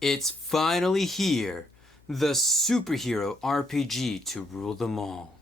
It's finally here, the superhero RPG to rule them all.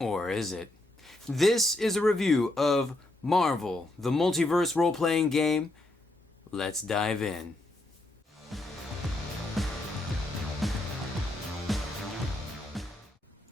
Or is it? This is a review of Marvel, the Multiverse Role-Playing Game. Let's dive in.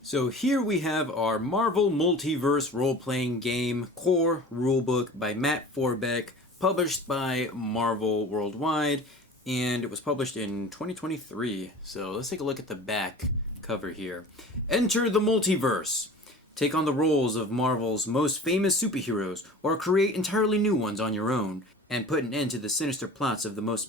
So here we have our Marvel Multiverse Role-Playing Game core rulebook by Matt Forbeck, published by Marvel Worldwide, and it was published in 2023. So let's take a look at the back cover here. Enter the multiverse. Take on the roles of Marvel's most famous superheroes, or create entirely new ones on your own, and put an end to the sinister plots of the most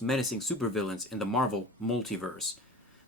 menacing supervillains in the Marvel Multiverse.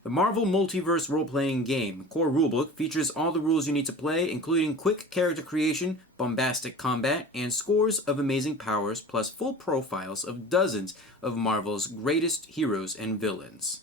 The Marvel Multiverse Role-Playing Game core rulebook features all the rules you need to play, including quick character creation, bombastic combat, and scores of amazing powers, plus full profiles of dozens of Marvel's greatest heroes and villains.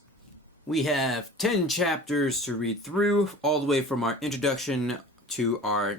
We have 10 chapters to read through, all the way from our introduction to our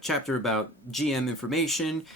chapter about GM information.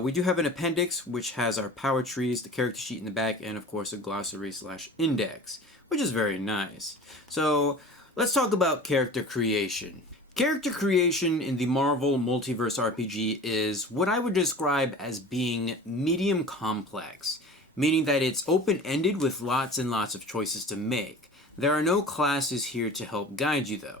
We do have an appendix, which has our power trees, the character sheet in the back, and of course a glossary/index, which is very nice. So let's talk about character creation. Character creation in the Marvel Multiverse RPG is what I would describe as being medium complex, meaning that it's open-ended with lots and lots of choices to make. There are no classes here to help guide you though,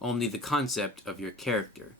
only the concept of your character.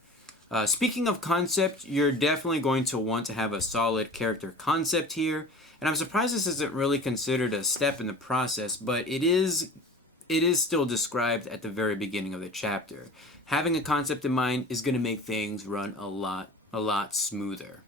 Speaking of concept, you're definitely going to want to have a solid character concept here, and I'm surprised this isn't really considered a step in the process, but it is still described at the very beginning of the chapter. Having a concept in mind is going to make things run a lot smoother.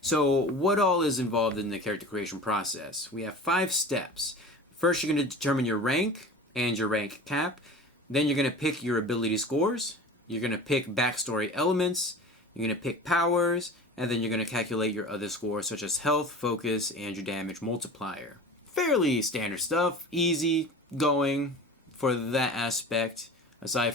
So what all is involved in the character creation process? We have 5 steps. First, you're going to determine your rank and your rank cap. Then you're going to pick your ability scores. You're going to pick backstory elements, you're going to pick powers, and then you're going to calculate your other scores such as health, focus, and your damage multiplier. Fairly standard stuff, easy going for that aspect, aside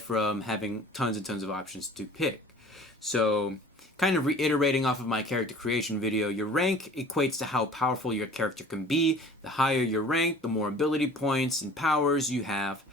from having tons and tons of options to pick. So, kind of reiterating off of my character creation video, your rank equates to how powerful your character can be. The higher your rank, the more ability points and powers you have.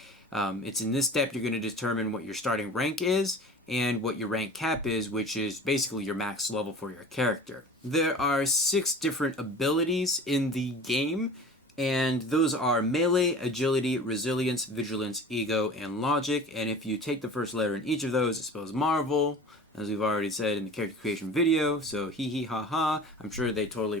It's in this step you're going to determine what your starting rank is and what your rank cap is, which is basically your max level for your character. There are 6 different abilities in the game, and those are melee, agility, resilience, vigilance, ego, and logic. And if you take the first letter in each of those, it spells Marvel, as we've already said in the character creation video, so hee hee ha ha, I'm sure they totally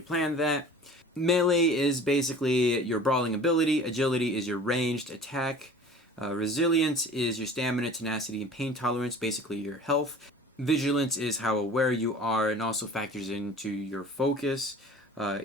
planned that. Melee is basically your brawling ability, agility is your ranged attack, resilience is your stamina, tenacity, and pain tolerance, basically your health. Vigilance is how aware you are and also factors into your focus.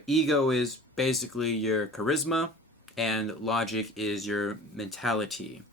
Ego is basically your charisma, and logic is your mentality.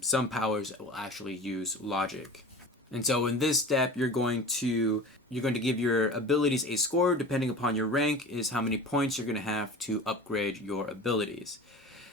Some powers will actually use logic. And so in this step, you're going to give your abilities a score depending upon your rank, is how many points you're going to have to upgrade your abilities.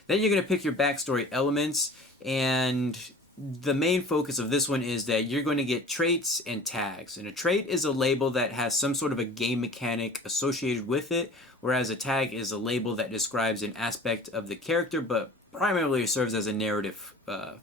Then you're going to pick your backstory elements, and the main focus of this one is that you're going to get traits and tags. And a trait is a label that has some sort of a game mechanic associated with it, whereas a tag is a label that describes an aspect of the character, but primarily serves as a narrative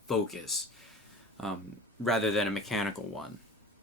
focus rather than a mechanical one.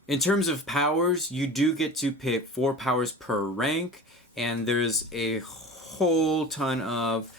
In terms of powers, you do get to pick 4 powers per rank, and there's a whole ton of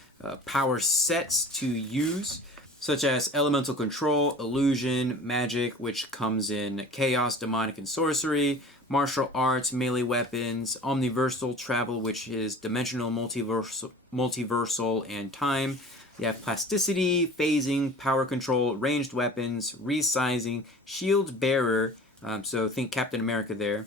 power sets to use, such as elemental control, illusion, magic, which comes in chaos, demonic, and sorcery, martial arts, melee weapons, omniversal travel, which is dimensional, multiversal, and time. You have plasticity, phasing, power control, ranged weapons, resizing, shield bearer, so think Captain America there,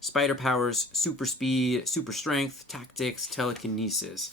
spider powers, super speed, super strength, tactics, telekinesis.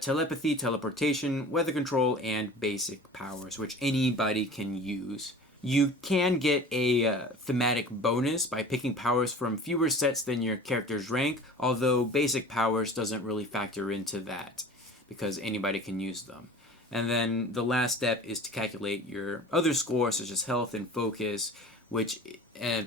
Telepathy, teleportation, weather control, and basic powers, which anybody can use. You can get a thematic bonus by picking powers from fewer sets than your character's rank, although basic powers doesn't really factor into that because anybody can use them. And then the last step is to calculate your other scores, such as health and focus, which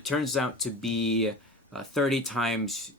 turns out to be 30 times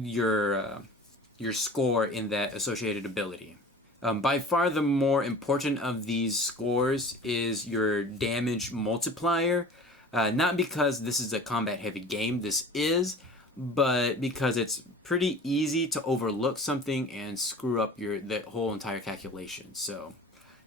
your score in that associated ability. By far the more important of these scores is your damage multiplier. Not because this is a combat heavy game, this is, but because it's pretty easy to overlook something and screw up the whole entire calculation. So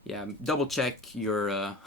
yeah, double check your,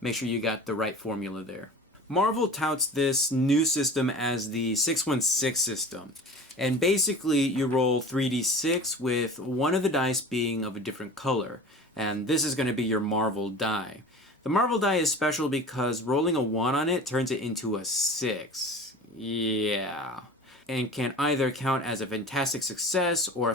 make sure you got the right formula there. Marvel touts this new system as the 616 system. And basically you roll 3d6 with one of the dice being of a different color. And this is going to be your Marvel die. The Marvel die is special because rolling a 1 on it turns it into a 6. Yeah. And can either count as a fantastic success or a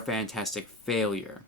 fantastic failure.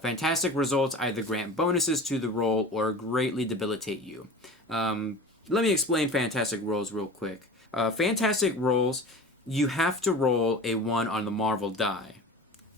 Fantastic results either grant bonuses to the roll or greatly debilitate you. Let me explain fantastic rolls real quick. Fantastic rolls, you have to roll a 1 on the Marvel die,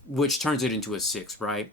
which turns it into a 6, right?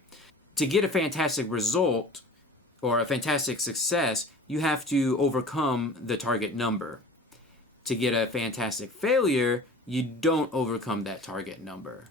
To get a fantastic result, or a fantastic success, you have to overcome the target number. To get a fantastic failure, you don't overcome that target number,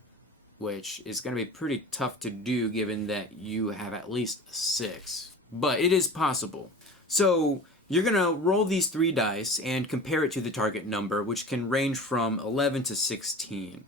which is going to be pretty tough to do given that you have at least a 6. But it is possible. So you're going to roll these 3 dice and compare it to the target number, which can range from 11 to 16.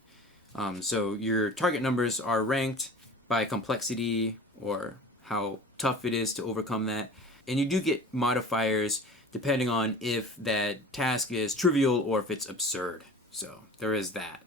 So your target numbers are ranked by complexity or how tough it is to overcome that. And you do get modifiers depending on if that task is trivial or if it's absurd. So there is that.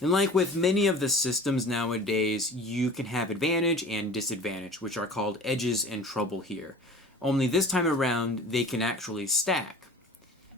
And like with many of the systems nowadays, you can have advantage and disadvantage, which are called edges and trouble here. Only this time around, they can actually stack.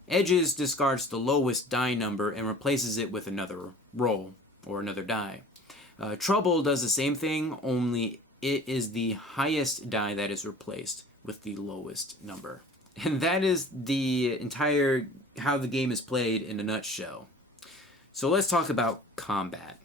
Edges discards the lowest die number and replaces it with another roll or another die. Trouble does the same thing, only it is the highest die that is replaced with the lowest number. And that is the entire how the game is played in a nutshell. So let's talk about combat.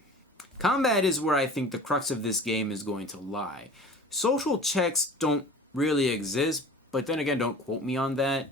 Combat is where I think the crux of this game is going to lie. Social checks don't really exist, but then again, don't quote me on that.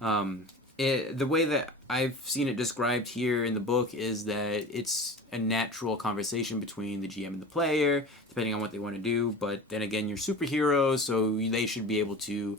The way that I've seen it described here in the book is that it's a natural conversation between the GM and the player, depending on what they want to do. But then again, you're superheroes, so they should be able to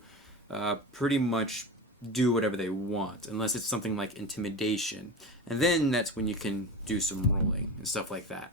pretty much do whatever they want, unless it's something like intimidation. And then that's when you can do some rolling and stuff like that.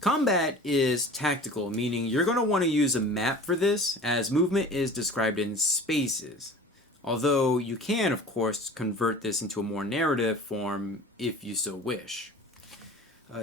Combat is tactical, meaning you're going to want to use a map for this, as movement is described in spaces. Although you can, of course, convert this into a more narrative form if you so wish.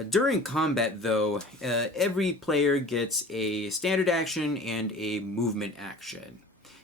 During combat, though, every player gets a standard action and a movement action.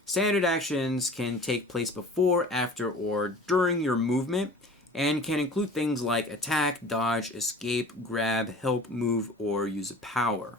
Standard actions can take place before, after, or during your movement, and can include things like attack, dodge, escape, grab, help, move, or use a power.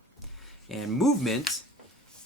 And movement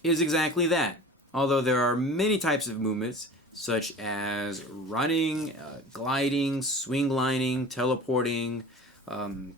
is exactly that, although there are many types of movements, such as running, gliding, swing lining, teleporting,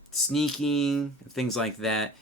sneaking, things like that.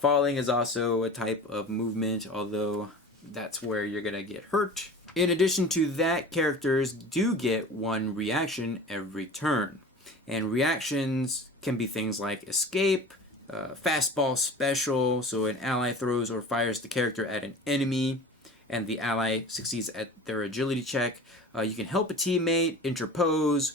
Falling is also a type of movement, although that's where you're going to get hurt. In addition to that, characters do get one reaction every turn. And reactions can be things like escape, fastball special, so an ally throws or fires the character at an enemy, and the ally succeeds at their agility check. You can help a teammate, interpose,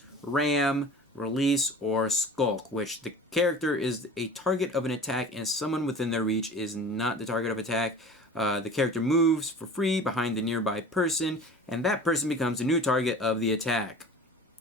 ram, release, or skulk, which the character is a target of an attack and someone within their reach is not the target of attack. The character moves for free behind the nearby person, and that person becomes a new target of the attack.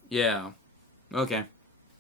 Yeah. Okay.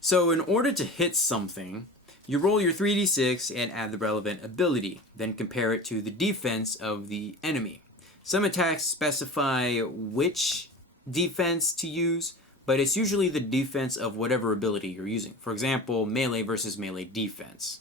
So in order to hit something, you roll your 3d6 and add the relevant ability, then compare it to the defense of the enemy. Some attacks specify which defense to use, but it's usually the defense of whatever ability you're using. For example, melee versus melee defense.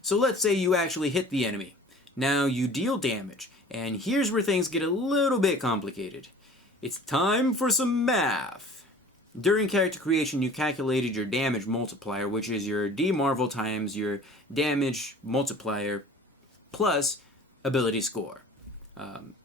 So let's say you actually hit the enemy. Now you deal damage, and here's where things get a little bit complicated. It's time for some math. During character creation, you calculated your damage multiplier, which is your D Marvel times your damage multiplier plus ability score.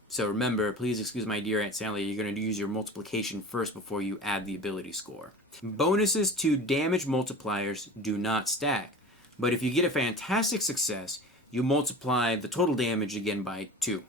So remember, please excuse my dear Aunt Sally, you're going to use your multiplication first before you add the ability score. Bonuses to damage multipliers do not stack, but if you get a fantastic success, you multiply the total damage again by 2.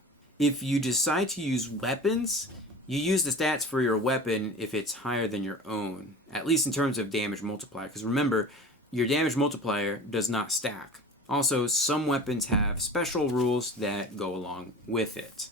If you decide to use weapons, you use the stats for your weapon if it's higher than your own, at least in terms of damage multiplier, because remember, your damage multiplier does not stack. Also, some weapons have special rules that go along with it.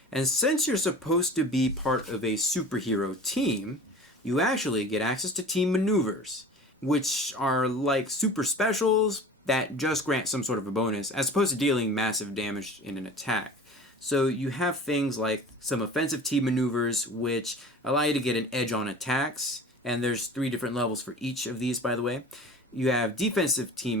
And since you're supposed to be part of a superhero team, you actually get access to team maneuvers, which are like super specials that just grant some sort of a bonus, as opposed to dealing massive damage in an attack. So you have things like some offensive team maneuvers, which allow you to get an edge on attacks, and there's 3 different levels for each of these, by the way. You have defensive team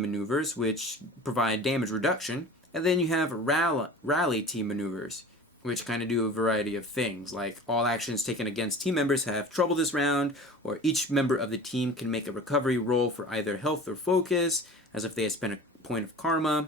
maneuvers, which provide damage reduction, and then you have rally team maneuvers, which kind of do a variety of things, like all actions taken against team members have trouble this round, or each member of the team can make a recovery roll for either health or focus, as if they had spent a point of karma,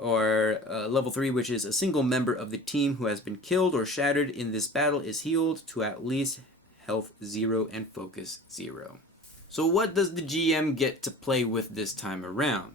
or level 3, which is a single member of the team who has been killed or shattered in this battle is healed to at least health 0 and focus 0. So what does the GM get to play with this time around?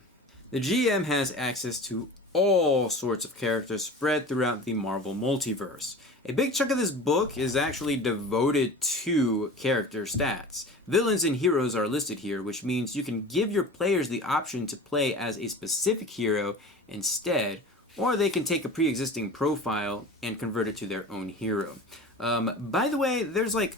The GM has access to all sorts of characters spread throughout the Marvel Multiverse. A big chunk of this book is actually devoted to character stats. Villains and heroes are listed here, which means you can give your players the option to play as a specific hero instead, or they can take a pre-existing profile and convert it to their own hero. By the way, there's like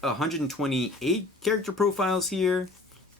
128 character profiles here,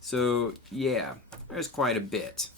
so yeah, there's quite a bit.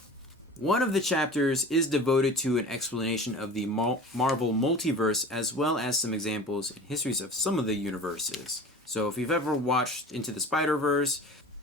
One of the chapters is devoted to an explanation of the Marvel Multiverse, as well as some examples and histories of some of the universes. So if you've ever watched Into the Spider-Verse,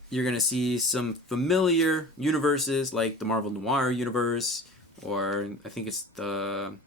you're going to see some familiar universes like the Marvel Noir universe, or I think it's the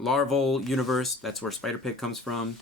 Larval universe, that's where Spider-Pig comes from.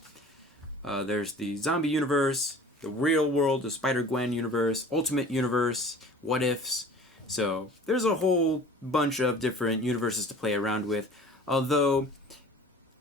There's the zombie universe, the real world, the Spider-Gwen universe, Ultimate Universe, What Ifs. So there's a whole bunch of different universes to play around with, although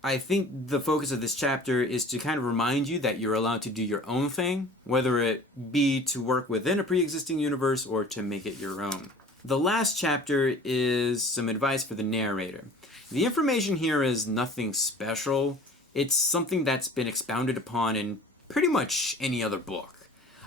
I think the focus of this chapter is to kind of remind you that you're allowed to do your own thing, whether it be to work within a pre-existing universe or to make it your own. The last chapter is some advice for the narrator. The information here is nothing special. It's something that's been expounded upon in pretty much any other book.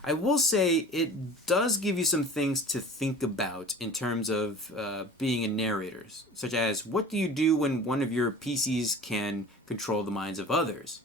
I will say it does give you some things to think about in terms of being a narrator, such as what do you do when one of your PCs can control the minds of others?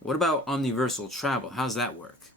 What about omniversal travel? How's that work?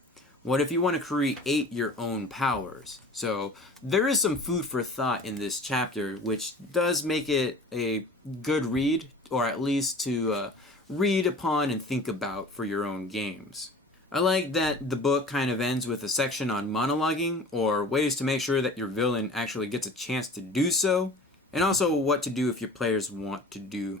What if you want to create your own powers? So there is some food for thought in this chapter, which does make it a good read, or at least to read upon and think about for your own games. I like that the book kind of ends with a section on monologuing, or ways to make sure that your villain actually gets a chance to do so, and also what to do if your players want to do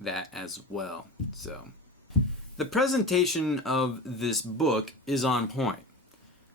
that as well. So, the presentation of this book is on point.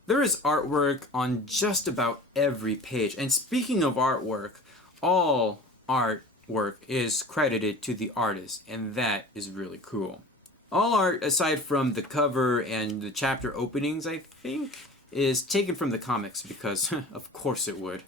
There is artwork on just about every page, and speaking of artwork, all artwork is credited to the artist, and that is really cool. All art, aside from the cover and the chapter openings, I think, is taken from the comics because, of course it would.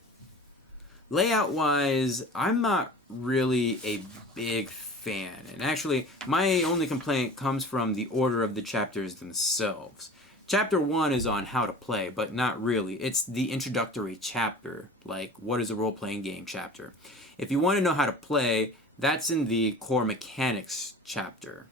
Layout-wise, I'm not really a big fan, and actually, my only complaint comes from the order of the chapters themselves. Chapter 1 is on how to play, but not really. It's the introductory chapter, like what is a role-playing game chapter. If you want to know how to play, that's in the core mechanics chapter,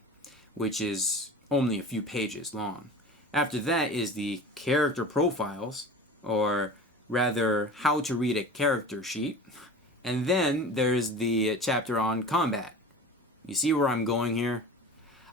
which is only a few pages long. After that is the character profiles, or rather, how to read a character sheet. And then there's the chapter on combat. You see where I'm going here?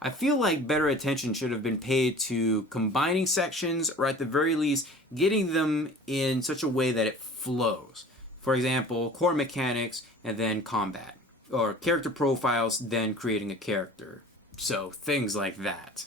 I feel like better attention should have been paid to combining sections, or at the very least, getting them in such a way that it flows. For example, core mechanics, and then combat. Or character profiles, then creating a character. So, things like that.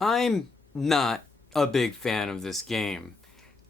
I'm not a big fan of this game.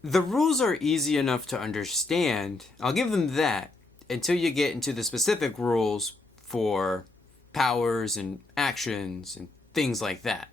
The rules are easy enough to understand, I'll give them that, until you get into the specific rules for powers and actions and things like that.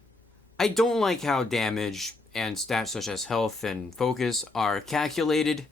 I don't like how damage and stats such as health and focus are calculated.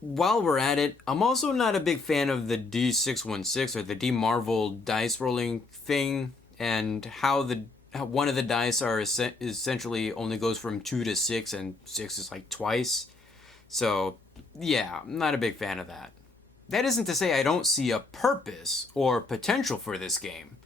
While we're at it, I'm also not a big fan of the D616 or the D-Marvel dice rolling thing. and how one of the dice are essentially only goes from 2 to 6, and 6 is like twice. So yeah, I'm not a big fan of that. That isn't to say I don't see a purpose or potential for this game.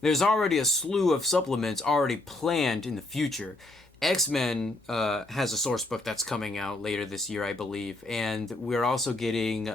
There's already a slew of supplements already planned in the future. X-Men has a source book that's coming out later this year, I believe, and we're also getting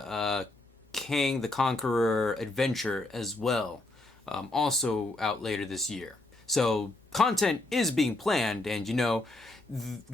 Kang the Conqueror Adventure as well, also out later this year. So content is being planned, and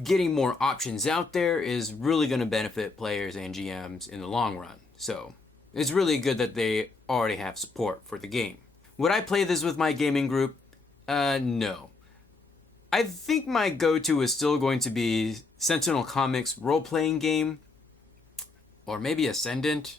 getting more options out there is really going to benefit players and GMs in the long run. So it's really good that they already have support for the game. Would I play this with my gaming group? No. I think my go-to is still going to be Sentinel Comics role-playing game, or maybe Ascendant,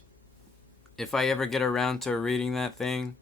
if I ever get around to reading that thing.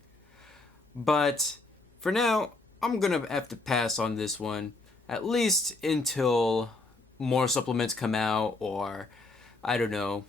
But for now, I'm gonna have to pass on this one, at least until more supplements come out, or I don't know,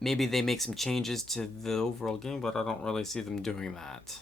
maybe they make some changes to the overall game, but I don't really see them doing that.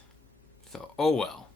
So, oh well.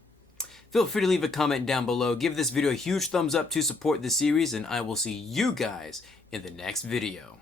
Feel free to leave a comment down below, give this video a huge thumbs up to support the series, and I will see you guys in the next video.